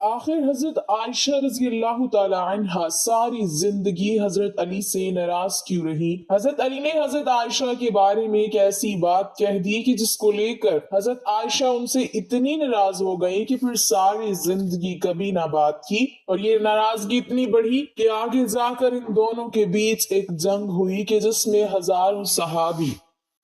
آخر حضرت عائشہ رضی اللہ تعالی عنہا ساری زندگی حضرت علی سے ناراض کیوں رہی؟ حضرت علی نے حضرت عائشہ کے بارے میں ایک ایسی بات کہہ دی کہ جس کو لے کر حضرت عائشہ ان سے اتنی ناراض ہو گئی کہ پھر ساری زندگی کبھی نہ بات کی، اور یہ ناراضگی اتنی بڑھی کہ آگے جا کر ان دونوں کے بیچ ایک جنگ ہوئی کہ جس میں ہزاروں صحابی۔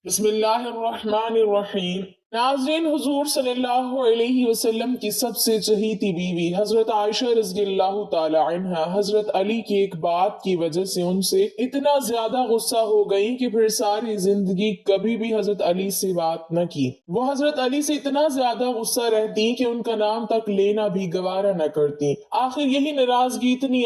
بسم اللہ الرحمن الرحیم۔ ناظرین، حضور صلی اللہ علیہ وسلم کی سب سے چہیتی بیوی حضرت عائشہ رضی اللہ تعالی عنہا حضرت علی کی ایک بات کی وجہ سے ان سے اتنا زیادہ غصہ ہو گئی کہ پھر ساری زندگی کبھی بھی حضرت علی سے بات نہ کی۔ وہ حضرت علی سے اتنا زیادہ غصہ رہتی کہ ان کا نام تک لینا بھی گوارا نہ کرتی۔ آخر یہی ناراضگی اتنی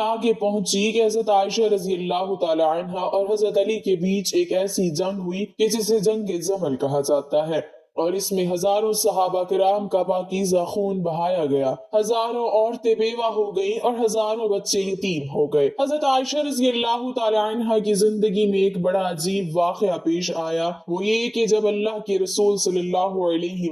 آگے پہنچی کہ حضرت عائشہ رضی اللہ تعالی عنہا اور حضرت علی کے بیچ ایک ایسی جنگ ہوئی کہ جسے جنگ جمل کہا جاتا ہے، اور اس میں ہزاروں صحابہ کرام کا پاکیزہ خون بہایا گیا، ہزاروں عورتیں بیوہ ہو گئیں اور ہزاروں بچے یتیم ہو گئے۔ حضرت عائشہ رضی اللہ تعالی عنہا کی زندگی میں ایک بڑا عجیب واقعہ پیش آیا، وہ یہ کہ جب اللہ کے رسول صلی اللہ علیہ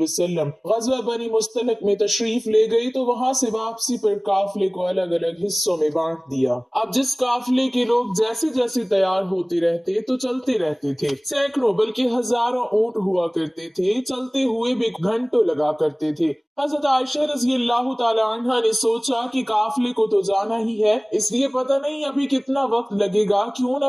وسلم غزوہ بنی مستلق میں تشریف لے گئی تو وہاں سے واپسی پر قافلے کو الگ الگ حصوں میں بانٹ دیا۔ اب جس قافلے کے لوگ جیسے جیسے تیار ہوتے رہتے تو چلتے رہتے تھے، سینکڑوں بلکہ ہزاروں اونٹ ہوا کرتے تھے، چلتے ہوئے بھی گھنٹوں لگا کرتے تھے۔ حضرت عائشہ رضی اللہ تعالی عنہا نے سوچا کہ قافلے کو تو جانا ہی ہے، اس لیے پتہ نہیں ابھی کتنا وقت لگے گا، کیوں نہ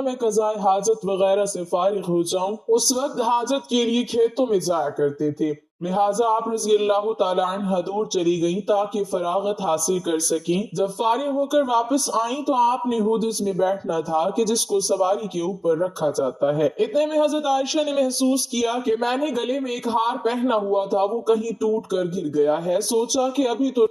میں قضائے حاجت وغیرہ سے فارغ ہو جاؤں۔ اس وقت حاجت کے لیے کھیتوں میں جایا کرتے تھے، لہٰذا آپ رضی اللہ تعالی عنہ دور چلی گئیں تاکہ فراغت حاصل کر سکیں۔ جب فارغ ہو کر واپس آئیں تو آپ نے ہودج میں بیٹھنا تھا کہ جس کو سواری کے اوپر رکھا جاتا ہے۔ اتنے میں حضرت عائشہ نے محسوس کیا کہ میں نے گلے میں ایک ہار پہنا ہوا تھا، وہ کہیں ٹوٹ کر گر گیا ہے۔ سوچا کہ ابھی تو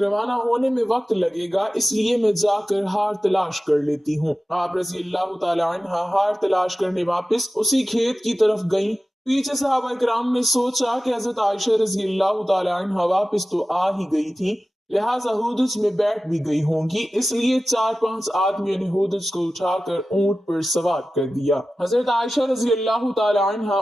روانہ ہونے میں وقت لگے گا، اس لیے میں جا کر ہار تلاش کر لیتی ہوں۔ آپ رضی اللہ تعالی عنہ ہار تلاش کرنے واپس اسی کھیت کی طرف گئیں۔ پیچھے صحابہ کرام نے سوچا کہ حضرت عائشہ رضی اللہ تعالی عنہ واپس تو آ ہی گئی تھی، لہٰذا ہودج میں بیٹھ بھی گئی ہوں گی، اس لیے 4-5 آدمیوں نے ہودج کو اٹھا کر اونٹ پر سوار کر دیا۔ حضرت عائشہ رضی اللہ تعالی عنہ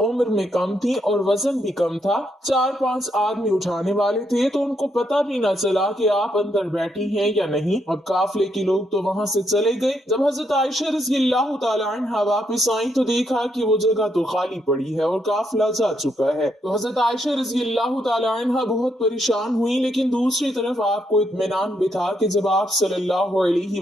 عمر میں کم تھی اور وزن بھی کم تھا، 4-5 آدمی اٹھانے والے تھے تو ان کو پتہ بھی نہ چلا کہ آپ اندر بیٹھی ہیں یا نہیں۔ اب قافلے کے لوگ تو وہاں سے چلے گئے۔ جب حضرت عائشہ رضی اللہ تعالی عنہ واپس آئیں تو دیکھا کہ وہ جگہ تو خالی پڑی ہے اور قافلہ جا چکا ہے، تو حضرت عائشہ رضی اللہ تعالی عنہ بہت پریشان ہوئی، لیکن دوسری طرف آپ کو اطمینان بھی تھا کہ جب آپ صلی اللہ علیہ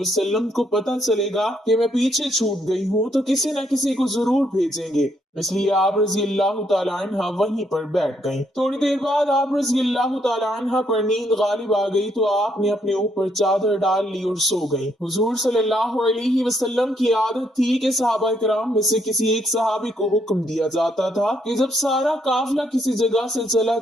وسلم کو پتہ چلے گا کہ میں پیچھے چھوٹ گئی ہوں تو کسی نہ کسی کو ضرور بھیجیں گے، اس لیے آپ رضی اللہ تعالی عنہ وہیں پر بیٹھ گئیں۔ تھوڑی دیر بعد آپ رضی اللہ تعالی عنہ پر نیند غالب آ گئی تو آپ نے اپنے اوپر چادر ڈال لی اور سو گئی۔ حضور صلی اللہ علیہ وسلم کی عادت تھی کہ صحابہ کرام میں سے کسی ایک صحابی کو حکم دیا جاتا تھا کہ جب سارا قافلہ کسی جگہ سے چلا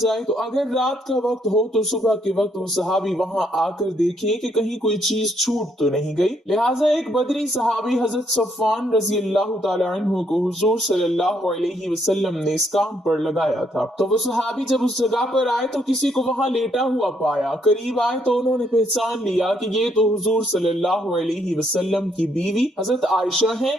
جائے تو اگر رات کا وقت ہو تو صبح کے وقت وہ صحابی وہاں آ کر دیکھے کہ کہیں کوئی چیز چھوٹ تو نہیں گئی۔ لہٰذا ایک بدری صحابی حضرت صفوان رضی اللہ تعالی عنہ کو حضور صلی اللہ علیہ وسلم نے اس کام پر لگایا تھا، تو وہ صحابی جب اس جگہ پر آئے تو کسی کو وہاں لیٹا ہوا پایا۔ قریب آئے تو انہوں نے پہچان لیا کہ یہ تو حضور صلی اللہ علیہ وسلم کی بیوی حضرت عائشہ ہیں،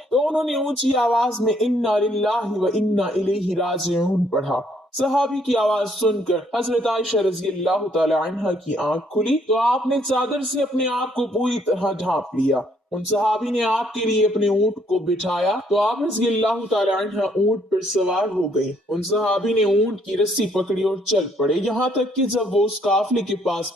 تو انہوں نے اونچی آواز میں انا للہ و انا الیہ راجعون پڑھا۔ صحابی کی آواز سن کر حضرت عائشہ رضی اللہ تعالی عنہ کی آنکھ کھلی تو آپ نے چادر سے اپنے آپ کو پوری طرح ڈھانپ لیا۔ ان صحابی نے آپ کے لیے اپنے اونٹ کو بٹھایا تو آپ رضی اللہ تعالی عنہ اونٹ پر سوار ہو گئی۔ ان صحابی نے اونٹ کی رسی پکڑی اور چل پڑے، یہاں تک کہ جب وہ اس قافلے کے پاس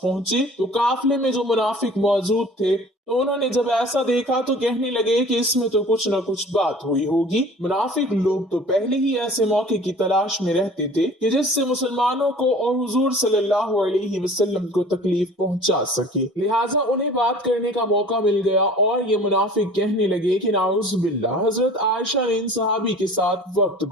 پہنچے تو قافلے میں جو منافق موجود تھے تو انہوں نے جب ایسا دیکھا تو کہنے لگے کہ اس میں تو کچھ نہ کچھ بات ہوئی ہوگی۔ منافق لوگ تو پہلے ہی ایسے موقع کی تلاش میں رہتے تھے کہ جس سے مسلمانوں کو اور حضور صلی اللہ علیہ وسلم کو تکلیف پہنچا سکے، لہٰذا انہیں بات کرنے کا موقع مل گیا اور یہ منافق کہنے لگے کہ نعوذ باللہ، حضرت عائشہ نے ان صحابی کے ساتھ وقت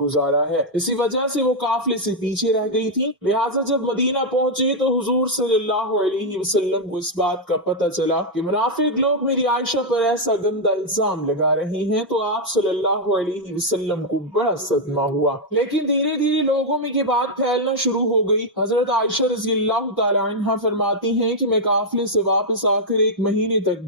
گزارا ہے، اسی وجہ سے وہ قافلے سے پیچھے رہ گئی تھی۔ لہٰذا جب مدینہ پہنچے تو حضور صلی اللہ علیہ وسلم کو اس بات کا پتہ چلا کہ منافق لوگ میری عائشہ پر ایسا گندا الزام لگا رہے ہیں، تو آپ صلی اللہ علیہ وسلم کو بڑا صدمہ ہوا، لیکن دھیرے دھیرے لوگوں میں یہ بات پھیلنا شروع ہو گئی۔ حضرت عائشہ رضی اللہ تعالی عنہ فرماتی ہیں کہ میں قافلے سے واپس آ کر 1 مہینے تک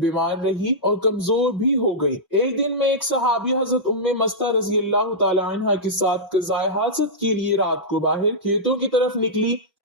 بیمار رہی اور کمزور بھی ہو گئی۔ ایک دن میں ایک صحابی حضرت ام مستہ رضی اللہ تعالی عنہ کے ساتھ قضائے حاجت کے لیے رات کو باہر کھیتوں کی طرف نکلی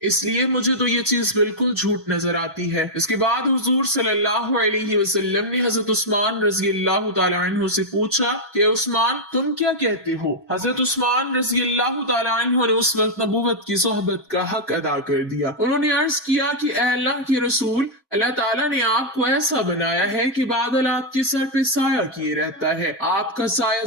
اس لیے مجھے تو یہ چیز بالکل جھوٹ نظر آتی ہے۔ اس کے بعد حضور صلی اللہ علیہ وسلم نے حضرت عثمان رضی اللہ تعالی عنہ سے پوچھا کہ عثمان تم کیا کہتے ہو؟ حضرت عثمان رضی اللہ تعالی عنہ نے اس وقت نبوت کی صحبت کا حق ادا کر دیا۔ انہوں نے عرض کیا کہ اے اللہ کے رسول، اللہ تعالیٰ نے آپ کو ایسا بنایا ہے کہ بادل آپ کے سر پہ سایہ کیے رہتا ہے، آپ کا سایہ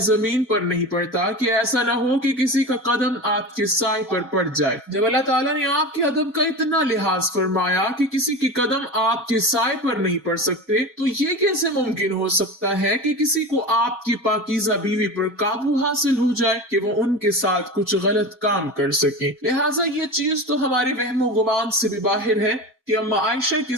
زمین پر نہیں پڑتا کہ ایسا نہ ہو کہ کسی کا قدم آپ کے سائے پر پڑ جائے۔ جب اللہ تعالیٰ نے آپ کے ادب کا اتنا لحاظ فرمایا کہ کسی کی قدم آپ کے سائے پر نہیں پڑ سکتے، تو یہ کیسے ممکن ہو سکتا ہے کہ کسی کو آپ کی پاکیزہ بیوی پر قابو حاصل ہو جائے کہ وہ ان کے ساتھ کچھ غلط کام کر سکے؟ لہٰذا یہ چیز تو ہمارے وہم و گمان سے بھی باہر ہے کہ اما عائشہ کے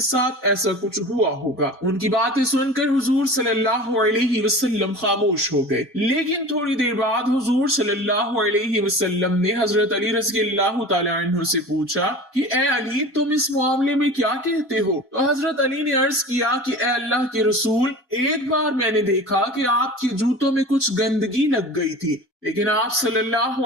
ساتھ ایسا کچھ ہوا ہوگا۔ ان کی باتیں سن کر حضور صلی اللہ علیہ وسلم خاموش ہو گئے، لیکن تھوڑی دیر بعد حضور صلی اللہ علیہ وسلم نے حضرت علی رضی اللہ تعالی عنہ سے پوچھا کہ اے علی تم اس معاملے میں کیا کہتے ہو؟ تو حضرت علی نے عرض کیا کہ اے اللہ کے رسول، ایک بار میں نے دیکھا کہ آپ کے جوتوں میں کچھ گندگی لگ گئی تھی، لیکن آپ صلی اللہ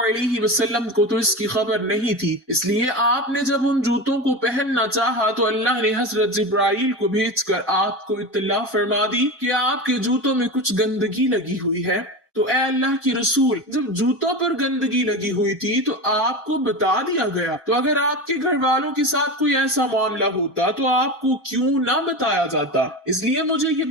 علیہ وسلم کو تو اس کی خبر نہیں تھی، اس لیے آپ نے جب ان جوتوں کو پہننا چاہا تو اللہ نے حضرت جبرائیل کو بھیج کر آپ کو اطلاع فرما دی کہ آپ کے جوتوں میں کچھ گندگی لگی ہوئی ہے۔ تو اے اللہ کی رسول، جب جوتوں پر گندگی لگی ہوئی تھی تو آپ کو بتا دیا گیا، تو اگر آپ کے گھر والوں کے ساتھ کوئی ایسا معاملہ ہوتا تو آپ کو کیوں نہ بتایا جاتا؟ اس لیے مجھے یہ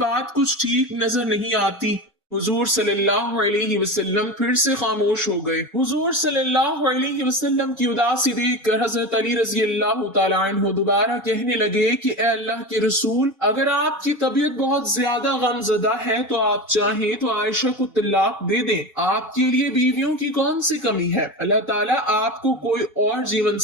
بات کچھ ٹھیک نظر نہیں آتی۔ حضور صلی اللہ علیہ وسلم پھر سے خاموش ہو گئے۔ حضور صلی اللہ علیہ وسلم کی اداسی دیکھ کر حضرت علی رضی اللہ تعالی عنہ دوبارہ کہنے لگے کہ اے اللہ کے رسول، اگر آپ کی طبیعت بہت زیادہ غم زدہ ہے تو آپ چاہیں تو عائشہ کو طلاق دے دیں، آپ کے لیے بیویوں کی کون سی کمی ہے، اللہ تعالیٰ آپ کو کوئی اور جیون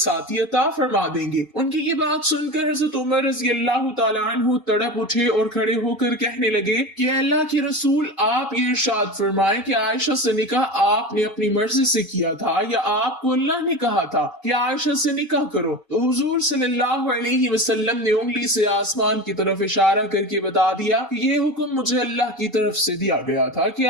ساتھی عطا فرما دیں گے۔ ان کی یہ بات سن کر حضرت عمر رضی اللہ تعالی عنہ تڑپ اٹھے اور کھڑے ہو کر کہنے لگے کہ اے اللہ کے رسول، آپ یہ ارشاد فرمائیں کہ عائشہ سے نکاح آپ نے اپنی مرضی سے کیا تھا یا آپ کو اللہ نے کہا تھا کہ عائشہ سے نکاح کرو؟ تو حضور صلی اللہ علیہ وسلم نے انگلی سے آسمان کی طرف اشارہ کر کے بتا دیا کہ یہ حکم مجھے اللہ کی طرف سے دیا گیا تھا کہ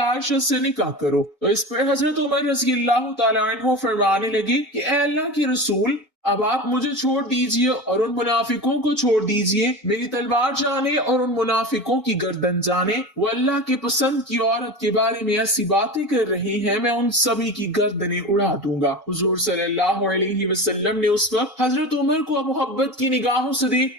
عائشہ سے نکاح کرو۔ تو اس پر حضرت عمر رضی اللہ تعالی عنہ فرمانے لگے کہ اے اللہ کے رسول، اب آپ مجھے چھوڑ دیجئے اور ان منافقوں کو چھوڑ دیجئے، میری تلوار جانے اور ان منافقوں کی گردن جانے، وہ اللہ کے پسند کی عورت کے بارے میں ایسی باتیں کر رہی ہیں، میں ان سبھی کی گردنیں اڑا دوں گا۔ حضور صلی اللہ علیہ وسلم نے اس وقت حضرت عمر کو محبت کی نگاہوں سے دیکھ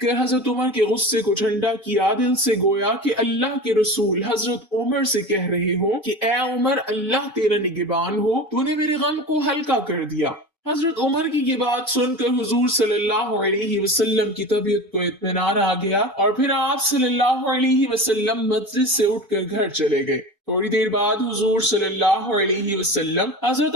کر حضرت عمر کے غصے کو ٹھنڈا کیا، دل سے گویا کہ اللہ کے رسول حضرت عمر سے کہہ رہے ہو کہ اے عمر، اللہ تیرا نگہبان ہو، تو نے میرے غم کو ہلکا کر دیا۔ حضرت عمر کی یہ بات سن کر حضور صلی اللہ علیہ وسلم کی طبیعت کو اطمینان آ گیا اور پھر آپ صلی اللہ علیہ وسلم مجلس سے اٹھ کر گھر چلے گئے۔ تھوڑی دیر بعد حضور صلی اللہ علیہ وسلم حضرت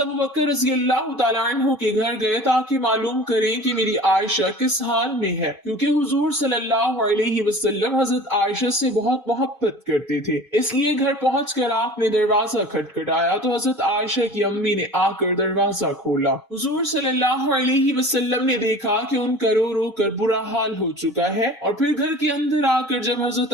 ابوبکر رضی اللہ تعالیٰ عنہ کے گھر گئے تاکہ معلوم کریں کہ میری عائشہ کس حال میں ہے، کیونکہ حضور صلی اللہ علیہ وسلم حضرت عائشہ سے بہت محبت کرتے تھے، اس لیے گھر پہنچ کر آپ نے دروازہ کھٹکھٹایا تو حضرت عائشہ کی امی نے آ کر دروازہ کھولا۔ حضور صلی اللہ علیہ وسلم نے دیکھا کہ ان کا رو رو کر برا حال ہو چکا ہے، اور پھر گھر کے اندر آ کر جب حضرت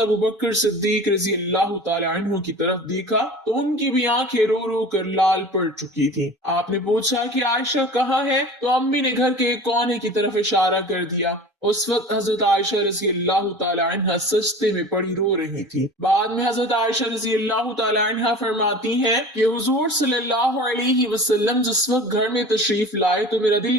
ابوبکر صدیق رضی اللہ تعالیٰ عنہ کی طرف دیکھا تو ان کی بھی آنکھیں رو رو کر لال پڑ چکی تھی۔ آپ نے پوچھا کہ عائشہ کہاں ہے؟ تو امی نے گھر کے ایک کونے کی طرف اشارہ کر دیا۔ اس وقت حضرت عائشہ رضی اللہ تعالی عنہ سجدے میں پڑی رو رہی تھی۔ بعد میں حضرت عائشہ رضی اللہ تعالی عنہ فرماتی ہیں کہ حضور صلی اللہ علیہ وسلم جس وقت گھر میں تشریف لائے تو میرا دل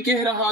کر رہا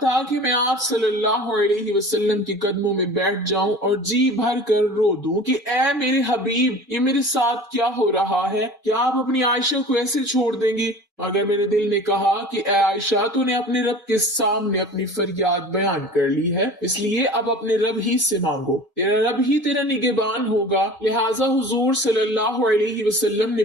تھا کہ میں آپ صلی اللہ علیہ وسلم کے قدموں میں بیٹھ جاؤں اور جی بھر کر رو دوں کہ اے میرے حبیب، یہ میرے ساتھ کیا ہو رہا ہے؟ کیا آپ اپنی عائشہ کو ایسے چھوڑ دیں گے؟ مگر میرے دل نے کہا کہ اے عائشہ، تو نے اپنے رب کے سامنے اپنی فریاد بیان کر لی ہے، اس لیے اب اپنے رب ہی سے مانگو، تیرا رب ہی تیرا نگہبان ہوگا۔ لہٰذا حضور صلی اللہ علیہ وسلم نے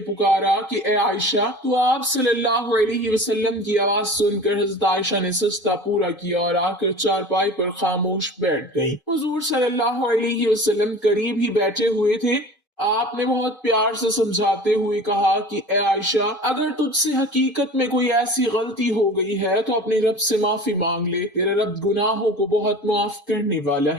پکارا کہ اے عائشہ، تو آپ صلی اللہ علیہ وسلم کی آواز سن کر حضرت عائشہ نے سجدہ پورا کیا اور آ کر چارپائی پر خاموش بیٹھ گئی۔ حضور صلی اللہ علیہ وسلم قریب ہی بیٹھے ہوئے تھے آپ نے بہت پیار سے سمجھاتے ہوئے کہا کہ اے عائشہ، اگر تجھ سے حقیقت میں کوئی ایسی غلطی ہو گئی ہے تو اپنے رب سے معافی مانگ لے، تیرا رب گناہوں کو بہت معاف کرنے والا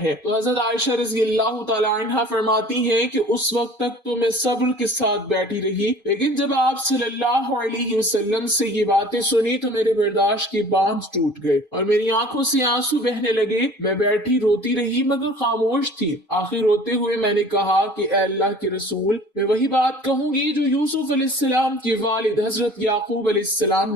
ہے۔ تو حضرت عائشہ رضی اللہ تعالی عنہا فرماتی ہیں کہ اس وقت تک تو میں صبر کے ساتھ بیٹھی رہی، لیکن جب آپ صلی اللہ علیہ وسلم سے یہ باتیں سنی تو میرے برداشت کے باندھ ٹوٹ گئے اور میری آنکھوں سے آنسو بہنے لگے۔ میں بیٹھی روتی رہی مگر خاموش تھی۔ آخر روتے ہوئے میں نے کہا کہ اے اللہ کے رسول، میں وہی بات کہوں گی جو یوسف علیہ السلام کے والد حضرت یعقوب علیہ السلام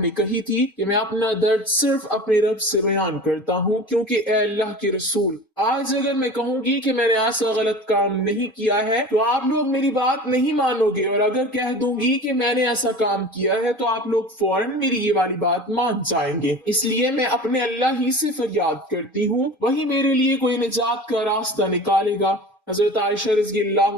نے کہی تھی کہ میں اپنا درد صرف اپنے رب سے بیان کرتا ہوں، کیونکہ اے اللہ کے رسول، آج اگر میں کہوں گی کہ میں نے ایسا غلط کام نہیں کیا ہے تو آپ لوگ میری بات نہیں مانو گے، اور اگر کہہ دوں گی کہ میں نے ایسا کام کیا ہے تو آپ لوگ فوراً میری یہ والی بات مان جائیں گے۔ اس لیے میں اپنے اللہ ہی سے فریاد کرتی ہوں، وہی میرے لیے کوئی نجات کا راستہ نکالے گا۔ حضرت عائشہ رضی اللہ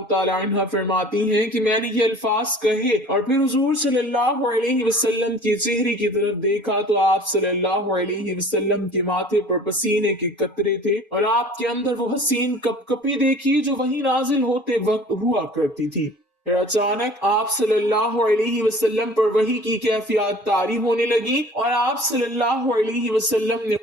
تعالی عنہ فرماتی ہیں کہ میں نے یہ الفاظ کہے اور پھر حضور صلی اللہ علیہ وسلم کے چہرے کی طرف دیکھا تو آپ صلی اللہ علیہ وسلم کے ماتھے پر پسینے کے قطرے تھے اور آپ کے اندر وہ حسین کپ کپی دیکھی جو وہی نازل ہوتے وقت ہوا کرتی تھی۔ پھر اچانک آپ صلی اللہ علیہ وسلم پر وحی کی کیفیات طاری ہونے لگی اور آپ صلی اللہ علیہ وسلم نے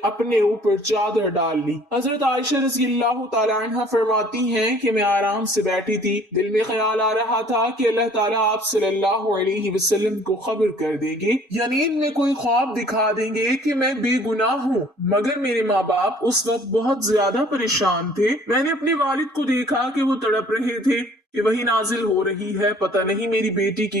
اپنے اوپر چادر ڈال لی۔ حضرت عائشہ رضی اللہ تعالی عنہ فرماتی ہیں کہ میں آرام سے بیٹھی تھی، دل میں خیال آ رہا تھا کہ اللہ تعالیٰ آپ صلی اللہ علیہ وسلم کو خبر کر دے گی یا نیند میں کوئی خواب دکھا دیں گے کہ میں بے گناہ ہوں۔ مگر میرے ماں باپ اس وقت بہت زیادہ پریشان تھے۔ میں نے اپنے والد کو دیکھا کہ وہ تڑپ رہے تھے کہ وہی نازل ہو رہی ہے، پتہ نہیں میری بیٹی کی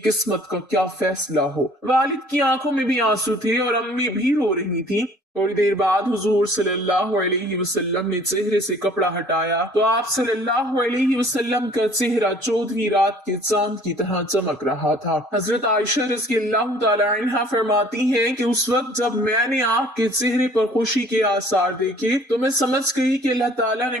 قسمت کا کیا فیصلہ ہو۔ والد کی آنکھوں میں بھی آنسو تھے اور امی بھی رو رہی تھی۔ تھوڑی دیر بعد حضور صلی اللہ علیہ وسلم نے چہرے سے کپڑا ہٹایا تو آپ صلی اللہ علیہ وسلم کا چہرہ 14ویں رات کے چاند کی طرح چمک رہا تھا۔ حضرت عائشہ رضی اللہ تعالی عنہا فرماتی ہیں کہ اس وقت جب میں نے آپ کے چہرے پر خوشی کے آثار دیکھے تو میں سمجھ گئی کہ اللہ تعالیٰ نے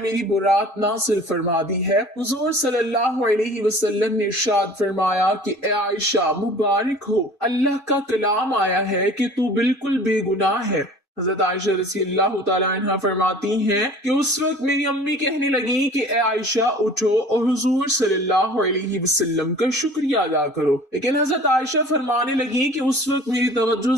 میری برات نازل فرما دی ہے۔ حضور صلی اللہ علیہ وسلم نے ارشاد فرمایا کہ اے عائشہ، مبارک ہو، اللہ کا کلام آیا ہے کہ تو بالکل بے گناہ ہے۔ حضرت عائشہ رضی اللہ تعالی عنہ فرماتی ہیں کہ اس وقت میری امی کہنے لگی کہ اے عائشہ اٹھو اور حضور صلی اللہ علیہ وسلم کا شکریہ ادا کرو، لیکن حضرت عائشہ فرمانے لگی کہ اس وقت میری توجہ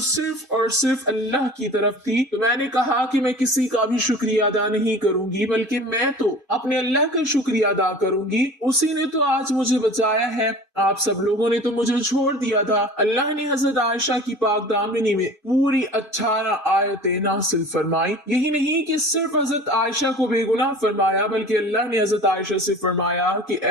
صرف اور صرف اللہ کی طرف تھی، تو میں نے کہا کہ میں کسی کا بھی شکریہ ادا نہیں کروں گی، بلکہ میں تو اپنے اللہ کا شکریہ ادا کروں گی، اسی نے تو آج مجھے بچایا ہے، آپ سب لوگوں نے تو مجھے چھوڑ دیا تھا۔ اللہ نے حضرت عائشہ کی پاک دامنی میں پوری 18 آیتیں نازل فرمائی۔ یہی نہیں کہ صرف حضرت عائشہ کو بے گناہ فرمایا، بلکہ اللہ نے حضرت عائشہ سے فرمایا کہ اے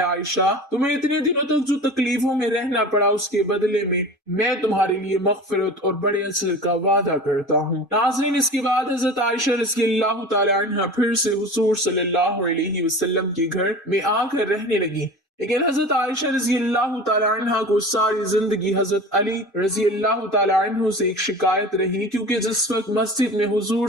عائشہ، تمہیں اتنے دنوں تک جو تکلیفوں میں رہنا پڑا اس کے بدلے میں تمہارے لیے مغفرت اور بڑے اجر کا وعدہ کرتا ہوں۔ ناظرین، اس کے بعد حضرت عائشہ رضی اللہ تعالی عنہ پھر سے حضور صلی اللہ علیہ وسلم کے گھر میں آ کر رہنے لگی، لیکن حضرت عائشہ رضی اللہ تعالی عنہ کو ساری زندگی حضرت علی رضی اللہ تعالی عنہ سے ایک شکایت رہی، کیونکہ جس وقت مسجد میں حضور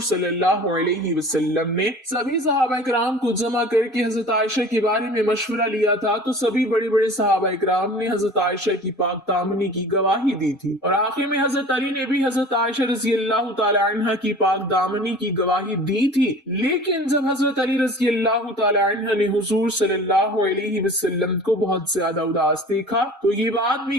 صلی اللہ علیہ وسلم نے سبھی صحابہ کرام کو جمع کر کے حضرت عائشہ کے بارے میں مشورہ لیا تھا تو سبھی بڑے بڑے صحابہ کرام نے حضرت عائشہ کی پاک دامنی کی گواہی دی تھی، اور آخر میں حضرت علی نے بھی حضرت عائشہ رضی اللہ تعالی عنہ کی پاک دامنی کی گواہی دی تھی۔ لیکن جب حضرت علی رضی اللہ تعالی عنہ نے حضور صلی اللہ علیہ وسلم کو بہت زیادہ اداس دیکھا تو یہ بات بھی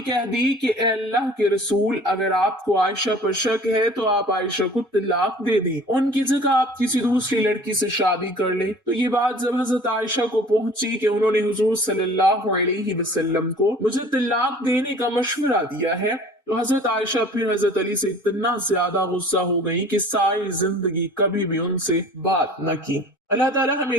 کہہ دی کہ اے اللہ کے رسول، اگر آپ کو عائشہ پر شک ہے تو آپ عائشہ کو طلاق دے دیں، ان کی جگہ آپ کسی دوسری لڑکی سے شادی کر لیں۔ تو یہ بات جب حضرت عائشہ کو پہنچی کہ انہوں نے حضور صلی اللہ علیہ وسلم کو مجھے طلاق دینے کا مشورہ دیا ہے، تو حضرت عائشہ پھر حضرت علی سے اتنا زیادہ غصہ ہو گئی کہ ساری زندگی کبھی بھی ان سے بات نہ کی۔ اللہ تعالیٰ ہمیں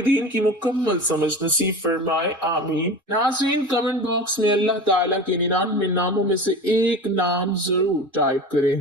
دین کی مکمل سمجھ نصیب فرمائے، آمین۔ ناظرین، کمنٹ باکس میں اللہ تعالیٰ کے 99 ناموں میں سے ایک نام ضرور ٹائپ کریں۔